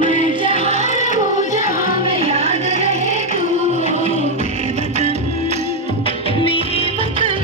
मैं जहाँ रहूं जहाँ में याद रहे तू। मेरे वतन मेरे वतन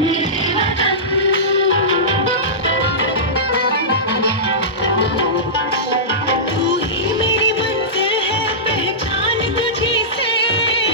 मेरे वतन। तू ही मेरी मंजिल है पहचान तुझी से।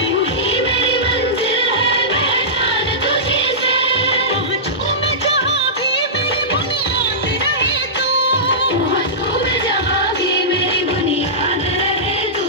तू ही मेरी मंजिल है पहचान तुझी से। पहुँचूं मैं जहाँ भी मेरी बुनियाद रहे तू। पहुँचूं मैं जहाँ भी मेरी बुनियाद रहे तू।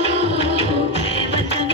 मेरे वतन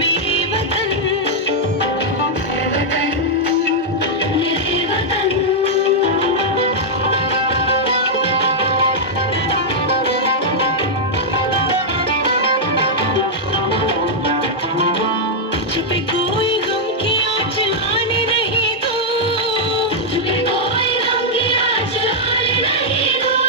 मेरे वतन मेरे वतन मेरे वतन। तुझ पे कोई गम की आँच लाने नहीं दूँ। तुझ पे कोई गम की आँच लाने नहीं दूँ।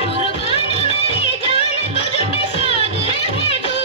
कुर्बान मेरी जान तुझ पे शाद रहे तू।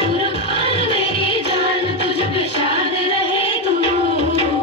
कुर्बान मेरी जान तुझ पे शाद रहे तू।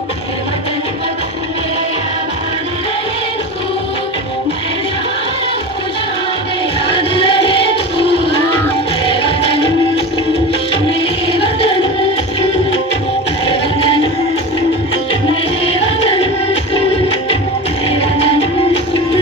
मेरे वतन वतन मेरे आबाद रहे तू। मैं जहाँ रहूं जहाँ में याद रहे तू। मेरे वतन मेरे वतन मेरे वतन मेरे वतन मेरे वतन।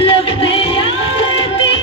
लब पे आती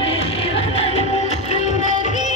मेरे वतन जिंदगी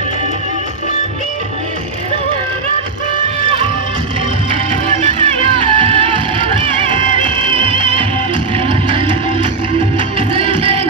शम्मा की सूरत खुदाया जिंदगी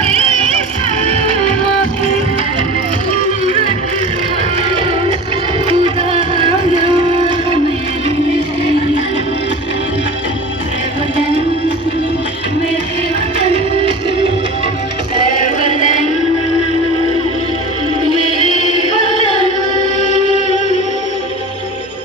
शम्मा की सूरत खुदाया मेरे वतन मेरे वतन मेरे वतन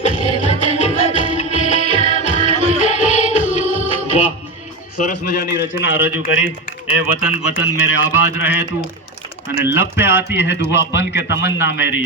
मेरे वतन वतन मेरे आबाद रहे तू। વાહ, સરસ મજાની રચના રજૂ કરી. એ વતન વતન મેરે આબાદ રહે તું અને लब पे आती है दुआ बन के तमन्ना मेरी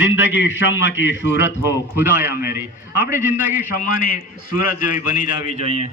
जिंदगी शम्मा की सूरत हो खुदाया मेरी. આપણી જિંદગી શમ્માની સૂરત જેવી બની જવી જોઈએ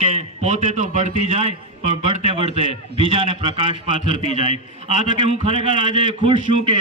કે પોતે તો બળતી જાય પણ બળતે બળતે બીજાને પ્રકાશ પાથરતી જાય. આ તકે હું ખરેખર આજે ખુશ છું કે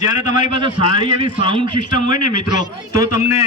જ્યારે તમારી પાસે સારી એવી સાઉન્ડ સિસ્ટમ હોય ને મિત્રો, તો તમને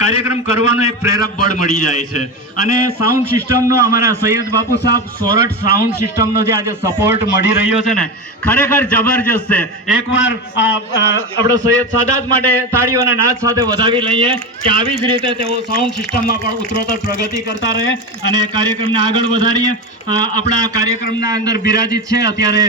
કાર્યક્રમ કરવાનો એક પ્રેરક બળ મળી જાય છે. અને સાઉન્ડ સિસ્ટમનો અમારા સૈયદ બાપુ સાહેબ સોરઠ સાઉન્ડ સિસ્ટમનો જે આજે સપોર્ટ મળી રહ્યો છે ને, ખરેખર જબરજસ્ત છે. એકવાર આપણો સૈયદ સાદાત માટે તાળીઓના નાદ સાથે વધાવી લઈએ કે આવી જ રીતે તેઓ સાઉન્ડ સિસ્ટમમાં પણ ઉત્તરોત્તર પ્રગતિ કરતા રહે અને કાર્યક્રમને આગળ વધારીએ. આપણા કાર્યક્રમના અંદર બિરાજિત છે અત્યારે,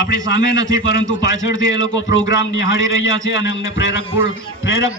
આપણી સામે નથી પરંતુ પાછળથી એ લોકો પ્રોગ્રામ નિહાળી રહ્યા છે અને અમને પ્રેરક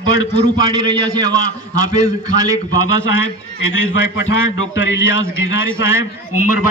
બળ પૂરું પાડી રહ્યા છે. એવા હાફિઝ ખાલિક બાબા સાહેબ, ઇદ્રીસભાઈ પઠાણ, ડોક્ટર ઇલિયાસ ગિરનારી સાહેબ, ઉમરભાઈ